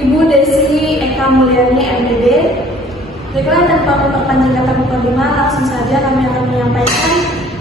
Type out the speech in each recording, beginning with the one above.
Ibu Desi Eka Mulyani MPD. Baiklah, tanpa memperpanjang kata mukadimah, langsung saja kami akan menyampaikan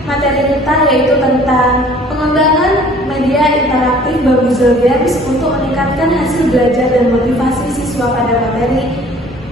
materi kita, yaitu tentang pengembangan media interaktif Babuzel Games untuk meningkatkan hasil belajar dan motivasi siswa pada materi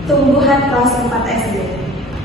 tumbuhan kelas 4 SD.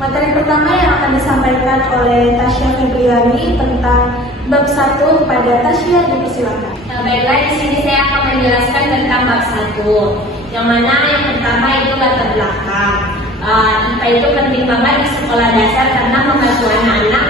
Materi pertama yang akan disampaikan oleh Tasya Febriani tentang bab 1. Kepada Tasya, dipersilakan. Baiklah, di sini saya akan menjelaskan tentang bab 1, yang mana yang pertama itu latar belakang. IPA itu penting banget di sekolah dasar karena membantu anak-anak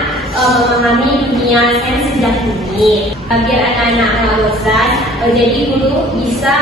memahami dunia sains sejak dini. Biar anak-anak nggak bosan, jadi guru bisa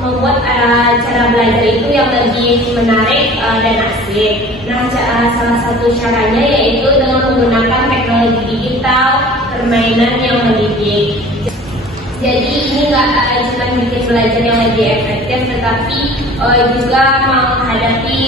membuat cara belajar itu yang lebih menarik dan asik. Nah, salah satu caranya yaitu dengan menggunakan teknologi digital, permainan yang mendidik. Jadi ini nggak cuma bikin belajar yang lebih efektif, tetapi juga menghadapi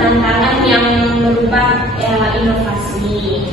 tantangan yang merubah inovasi.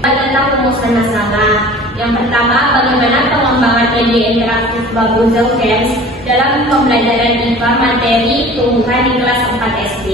Tentang rumusan masalah. Yang pertama, bagaimana pengembangan media interaktif Babuzel Games dalam pembelajaran IPA materi tumbuhan di kelas 4 SD.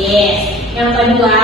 Yang kedua,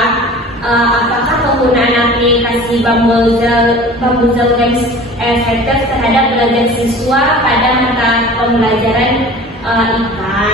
apakah penggunaan aplikasi Babuzel Games efektif terhadap belajar siswa pada mata pembelajaran IPA?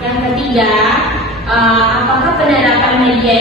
Yang ketiga, apakah penerapan media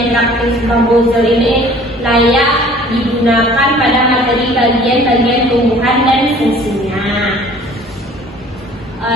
interaktif Babuzel ini layak digunakan pada materi bagian-bagian tumbuhan dan fungsinya?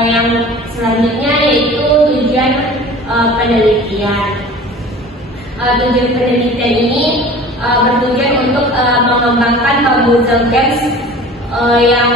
Yang selanjutnya yaitu tujuan penelitian. Tujuan penelitian ini bertujuan untuk mengembangkan Babuzel Games yang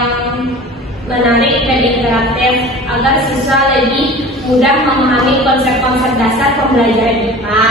menarik dan interaktif agar siswa lebih mudah memahami konsep-konsep dasar pembelajaran IPA.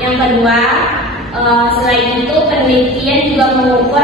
Yang kedua, selain itu penelitian juga mengukur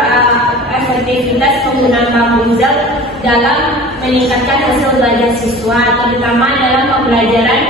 efektivitas penggunaan Babuzel dalam meningkatkan hasil belajar siswa, terutama dalam pembelajaran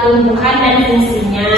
tumbuhan dan fungsinya.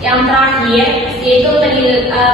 Yang terakhir, yaitu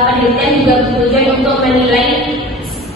penelitian juga bertujuan untuk menilai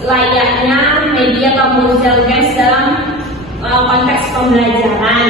layaknya media Babuzel Games dalam konteks pembelajaran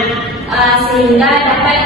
sehingga dapat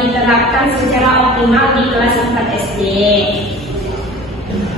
diterapkan secara optimal di kelas 4 SD.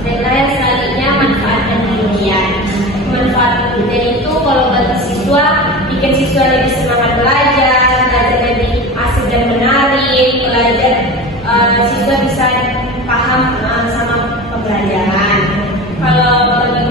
Dan yang selanjutnya, manfaat penelitian. Manfaat penelitian itu kalau bagi siswa, bikin siswa lebih semangat belajar lebih asik dan menarik, siswa bisa paham sama pembelajaran. Kalau bagi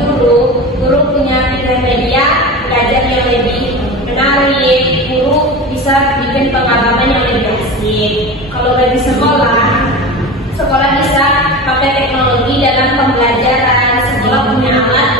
guru punya pilihan media belajar yang lebih menarik, guru bisa bikin pengalaman yang lebih asik. Kalau bagi sekolah bisa pakai teknologi dalam pembelajaran. Sekolah punya alat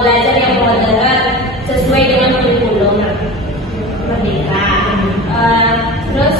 belajar yang modern sesuai dengan kurikulum Merdeka. Terus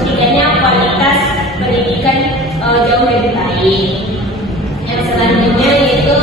ketiganya, kualitas pendidikan jauh lebih baik. Yang selanjutnya yaitu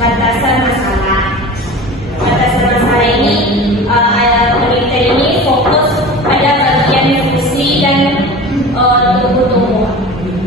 batasan masalah. Batasan masalah ini penelitian ini fokus pada bagian fungsi dan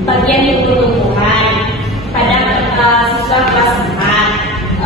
bagian tumbuh-tumbuhan pada siswa kelas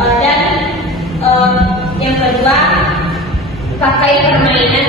4. Dan yang kedua, pakai permainan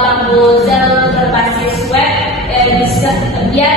Babuzel berbasis web biar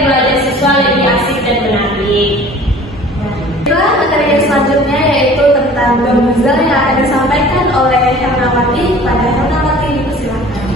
belajar siswa lebih asik dan menarik. Materi yang selanjutnya yaitu tentang Babuzel yang akan disampaikan oleh Hernawati. Pada Hernawati, dipersilakan.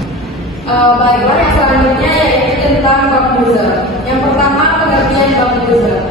Baiklah, yang selanjutnya yaitu tentang Babuzel. Yang pertama, pengertian Babuzel.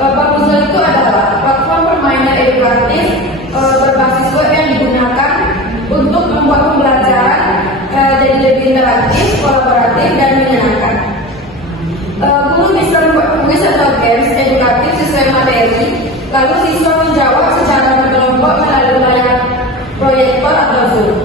Babuzel itu adalah platform permainan edukatif berbasis web yang digunakan untuk membuat pembelajaran jadi lebih interaktif, kolaboratif, dan menyenangkan. Guru bisa membuat kuis atau games edukatif sesuai materi, lalu siswa menjawab secara berkelompok melalui layar proyektor atau Zoom.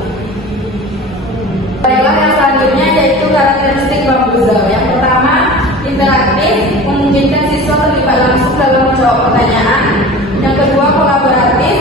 Baiklah, yang selanjutnya yaitu karakteristik Babuzel. Yang pertama, interaktif, memungkinkan siswa terlibat langsung dalam menjawab pertanyaan. Yang kedua, kolaboratif,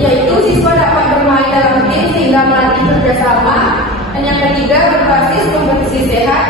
yaitu siswa dapat bermain dalam tim sehingga melatih kerjasama. Dan yang ketiga, berbasis kompetisi sehat,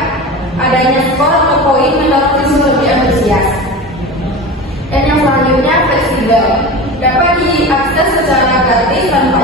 adanya skor atau poin mendorong siswa lebih antusias. Dan yang selanjutnya, fleksibel, dapat diakses secara gratis tanpa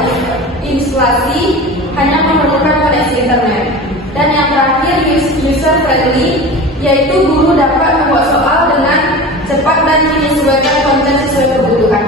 instalasi, hanya memerlukan koneksi internet. Dan yang terakhir, user friendly, yaitu guru dapat membuat soal dengan cepat dan menyesuaikan konten sesuai kebutuhan.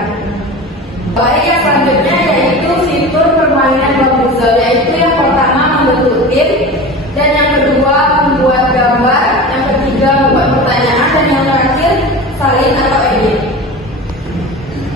Baik, yang selanjutnya yaitu fitur permainan Bambuzel, yaitu yang pertama membentuk tim, dan yang kedua membuat gambar, yang ketiga membuat pertanyaan, dan yang terakhir salin atau edit.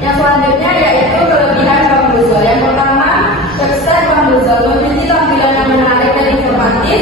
Yang selanjutnya yaitu kelebihan Bambuzel. Yang pertama, website Bambuzel memiliki tampilan yang menarik dan informatif.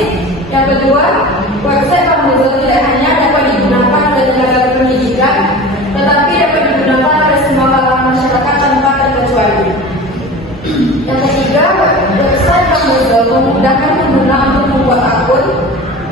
Yang kedua, website Bambuzel tidak hanya dapat digunakan oleh tenaga pendidikan, tetapi dapat digunakan oleh semua kalangan masyarakat tanpa terkecuali. Yang ketiga, website Bambuzel memudahkan pengguna untuk membuat akun.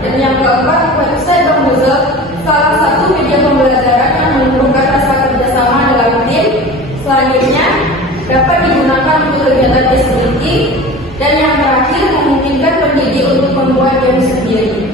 Dan yang keempat, website Bambuzel salah satu media pembelajaran yang menumbuhkan rasa kerjasama dalam tim. Selanjutnya, dapat digunakan untuk kegiatan disability. Dan yang terakhir, memungkinkan pendidik untuk membuat game sendiri.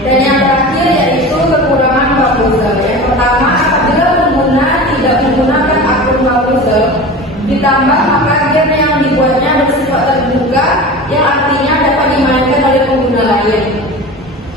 Dan yang terakhir yaitu kekurangan Bambuzel. Yang pertama, apabila pengguna tidak menggunakan akun Bambuzel, ditambah maka game yang dibuatnya bersifat terbuka, yang artinya dapat dimainkan oleh pengguna lain.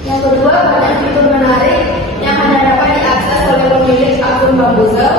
Yang kedua, banyak fitur menarik yang hanya dapat diakses oleh pemilik akun Bambuzel.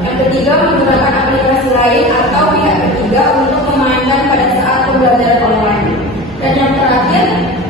Yang ketiga, menggunakan aplikasi lain atau pihak ketiga untuk memainkan pada saat pembelajaran online. Dan yang terakhir,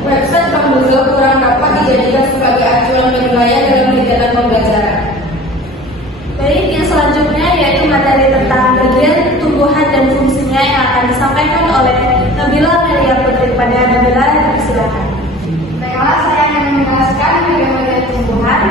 website Bambuzel kurang dapat dijadikan sebagai acuan penilaian dalam kegiatan pembelajaran. Baik, yang selanjutnya yaitu materi tentang bagian tumbuhan dan fungsinya yang akan disampaikan oleh Nabila Melia Putri. Pada Nabila, silakan. Baiklah, saya akan menjelaskan bagian tumbuhan,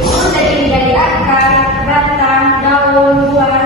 itu terdiri dari akar, batang, daun, buah,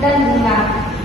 dan bunga.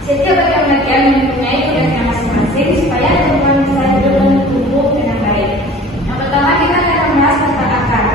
Setiap bagian mempunyai tugasnya masing-masing supaya tumbuhan bisa hidup dan tumbuh dengan baik. Yang pertama, kita akan membahas tentang akar.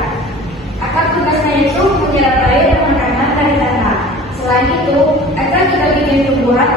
Akar tugasnya itu menyerap air dan makanan dari tanah. Selain itu, akar juga bikin tumbuhan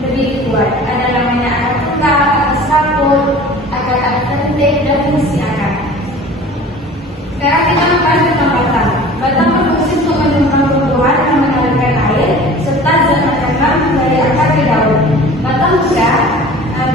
lebih kuat. Ada namanya akar tunggal, akar sapur, akar penting, dan fungsi akar. Sekarang kita membahas tentang batang. Batang berfungsi untuk mendorong tumbuhan yang mengalirkan air serta zat makanan dari akar ke daun. Batang juga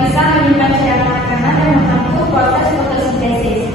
bisa menyimpan cairan makanan dan membantu proses fotosintesis.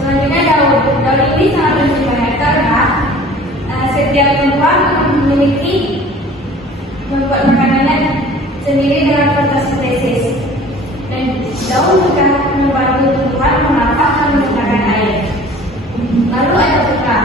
Selanjutnya daun. Daun ini sangat penting banget karena setiap tumbuhan memiliki membuat makanannya sendiri dengan fotosintesis. Dan daun juga membantu tumbuhan menapak dan menggunakan air. Lalu ada bunga.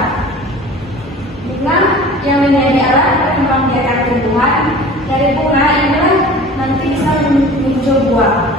Bunga yang menjadi alat pembiakan tumbuhan. Dari bunga inilah nanti bisa muncul buah.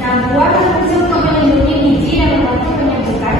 Nah, buah berfungsi untuk melindungi biji dan membantu penyembuhan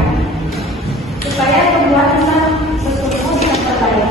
supaya tumbuhan bisa bertumbuh dengan baik.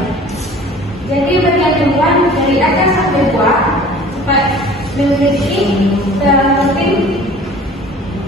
Jadi bagian tumbuhan dari akar sampai buah supaya memiliki peran penting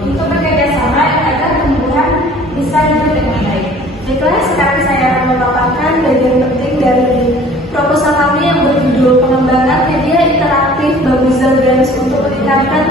untuk bekerja sama agar tumbuhan bisa hidup dengan baik. Baiklah, sekarang saya akan memaparkan bagian penting dari proposal kami yang berjudul pengembangan media interaktif Bambuzel Games untuk meningkatkan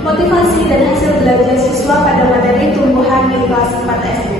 motivasi dan hasil belajar siswa pada materi tumbuhan di kelas 4 SD.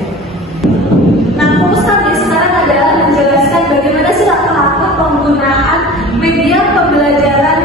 Nah, fokus kami sekarang adalah menjelaskan bagaimana sih langkah-langkah penggunaan media pembelajaran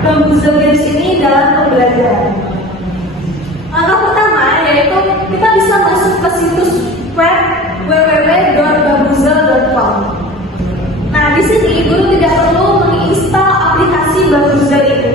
Bambuzel Games ini dalam pembelajaran. Langkah pertama yaitu kita bisa masuk ke situs web www.bambuzel.com. Nah, di sini guru tidak perlu menginstal aplikasi Bambuzel ini.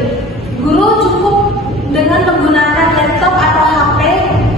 Guru cukup dengan menggunakan laptop atau HP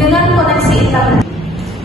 dengan koneksi internet.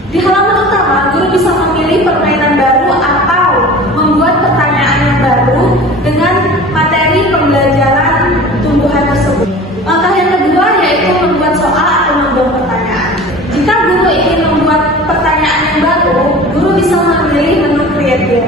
Di halaman utama, guru bisa memilih permainan baru atau membuat pertanyaan yang baru dengan materi pembelajaran tumbuhan tersebut. Langkah yang kedua yaitu membuat soal atau membuat pertanyaan. Jika guru ingin membuat pertanyaan yang baru, guru bisa memilih menu kreatif.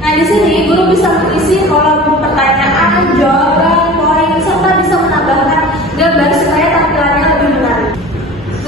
Nah, di sini guru bisa mengisi kolom pertanyaan, jawaban, poin, serta bisa menambahkan gambar supaya tampilannya lebih menarik.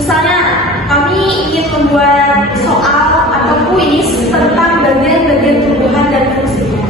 Misalnya, kami ingin membuat soal atau kuis tentang bagian-bagian tumbuhan dan fungsinya.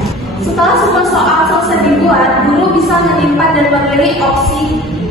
Setelah semua soal selesai dibuat, guru bisa menyimpan dan memilih opsi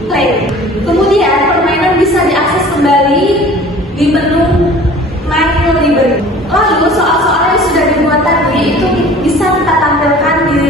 play. Kemudian permainan bisa diakses kembali di menu Main Library. Lalu soal-soal yang sudah dibuat tadi itu bisa kita tampilkan di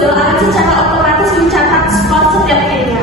Bambuzel akan secara otomatis mencatat skor setiap timnya.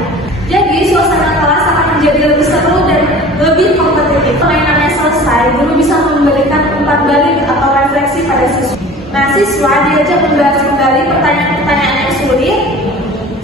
Jadi suasana kelas akan menjadi lebih seru dan lebih kompetitif. Permainannya selesai, guru bisa memberikan umpan balik atau refleksi pada siswa. Nah, siswa diajak membahas kembali pertanyaan-pertanyaan yang sulit,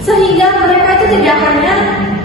sehingga mereka itu tidak hanya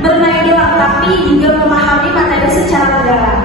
bermain doang, tapi juga memahami materi secara mendalam.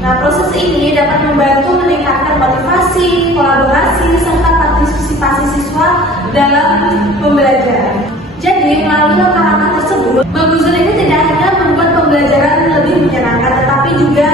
Nah, proses ini dapat membantu meningkatkan motivasi, kolaborasi, serta partisipasi siswa dalam pembelajaran. Jadi, melalui langkah-langkah tersebut, Bambuzel ini tidak hanya membuat pembelajaran lebih menyenangkan, tetapi juga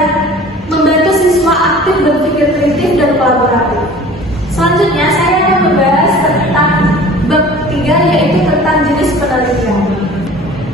membantu siswa aktif berpikir kritis dan kolaboratif. Selanjutnya, saya akan membahas tentang bab ketiga, yaitu tentang jenis penelitian.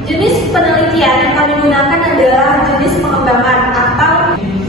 Jenis penelitian yang kami gunakan adalah jenis pengembangan atau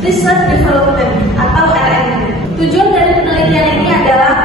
research development atau R&D. Tujuan dari penelitian ini adalah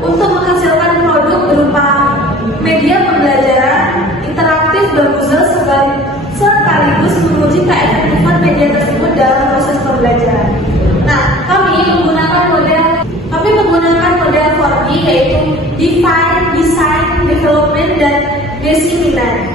untuk menghasilkan produk berupa media pembelajaran interaktif Bambuzel sekaligus menguji keefektifan media tersebut dalam proses pembelajaran. Nah, kami menggunakan model 4D, yaitu Define, Design, Development, dan Disseminate.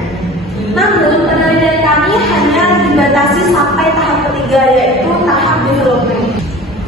Namun, penelitian kami hanya dibatasi sampai tahap ketiga, yaitu tahap development.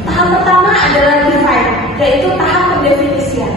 Tahap pertama adalah define, yaitu tahap pendefinisian.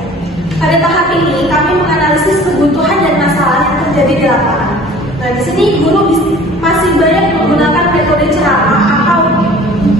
Pada tahap ini, kami menganalisis kebutuhan dan masalah yang terjadi di lapangan. Nah, di sini guru masih banyak menggunakan metode ceramah atau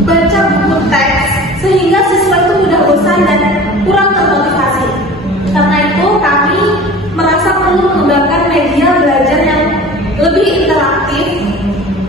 baca buku teks, sehingga siswa itu mudah bosan dan kurang termotivasi. Karena itu, kami merasa perlu mengembangkan media belajar yang lebih interaktif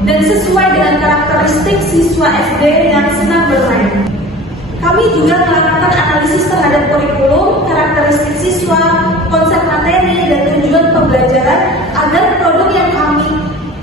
dan sesuai dengan karakteristik siswa SD yang senang bermain. Kami juga melakukan analisis terhadap kurikulum, karakteristik siswa, konsep materi, dan tujuan pembelajaran agar produk yang kami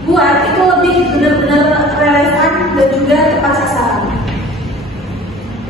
buat itu lebih benar-benar relevan dan juga tepat sasaran.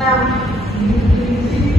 Nah,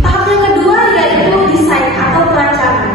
tahap yang kedua yaitu desain atau perancangan.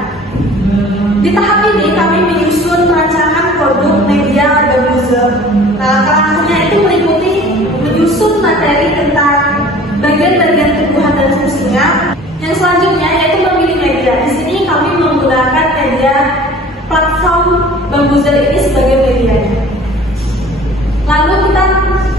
Di tahap ini kami menyusun perancangan produk media Bambuzel. Nah, langkah-langkahnya itu meliputi menyusun materi tentang bagian-bagian tumbuhan dan fungsinya. Yang selanjutnya yaitu memilih media. Di sini kami menggunakan media platform Bambuzel ini sebagai media.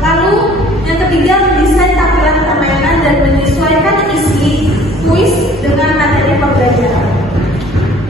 Lalu yang ketiga mendesain tampilan permainan dan menyesuaikan isi kuis dengan materi pembelajaran.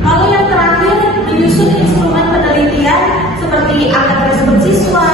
Lalu yang terakhir menyusun instrumen penelitian seperti angka respon siswa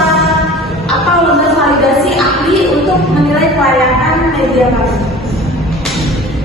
atau lembaga validasi ahli untuk menilai kelayakan media kami.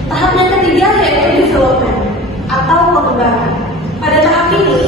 Tahap yang ketiga yaitu development atau pengembangan. Pada tahap ini,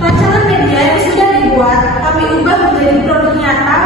rancangan media yang sudah dibuat kami ubah menjadi produk nyata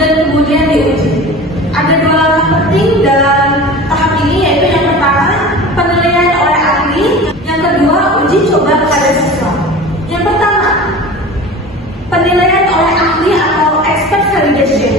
dan kemudian diuji. Ada dua langkah penting dalam tahap ini, yaitu yang pertama penilaian oleh ahli, yang kedua uji coba kepada siswa. Yang pertama penilaian oleh ahli atau expert validation,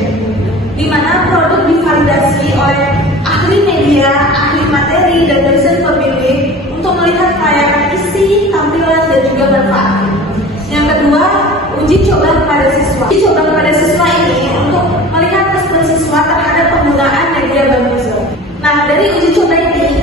di mana produk divalidasi oleh ahli media, ahli materi, dan dosen pembimbing untuk melihat kelayakan isi, tampilan, dan juga manfaat. Yang kedua, uji coba kepada siswa. Uji coba kepada siswa ini untuk melihat respon siswa terhadap penggunaan media Bambuzel. Nah, dari uji coba ini,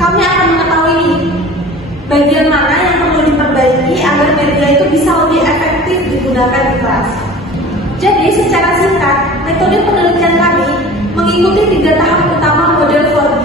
kami akan mengetahui bagian mana yang perlu diperbaiki agar media itu bisa lebih efektif digunakan di kelas. Jadi, secara singkat, metode penelitian kami mengikuti 3 tahap utama model 4D,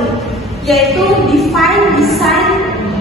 yaitu Define, Design,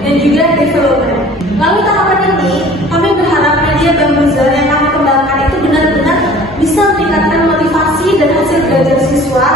dan juga Development. Lalu tahapan ini, kami berharap media Bambuzel yang kami kembangkan itu benar-benar bisa meningkatkan motivasi dan hasil belajar siswa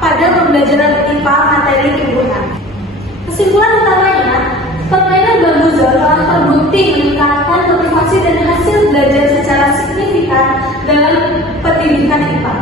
pada pembelajaran IPA materi tumbuhan. Kesimpulan utamanya, permainan Bambuzel telah terbukti meningkatkan motivasi dan hasil belajar secara signifikan dalam pendidikan IPA.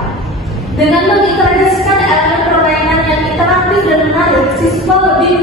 Dengan mengintegrasikan elemen permainan yang interaktif dan menarik, siswa lebih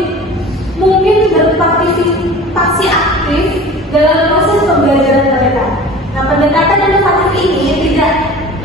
mungkin berpartisipasi aktif dalam proses pembelajaran mereka. Nah, pendekatan inovatif ini tidak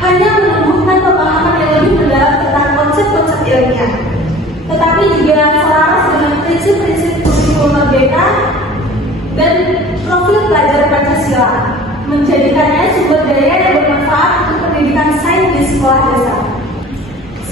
hanya menumbuhkan pemahaman yang lebih mendalam tentang konsep-konsep ilmiah, tetapi juga selaras dengan prinsip-prinsip kurikulum merdeka dan profil pelajar Pancasila, menjadikannya sumber daya yang bermanfaat untuk pendidikan sains di sekolah dasar.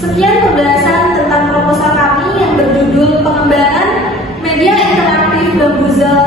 Sekian pembahasan tentang proposal kami yang berjudul pengembangan media interaktif Bambuzel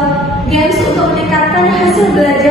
hasil belajar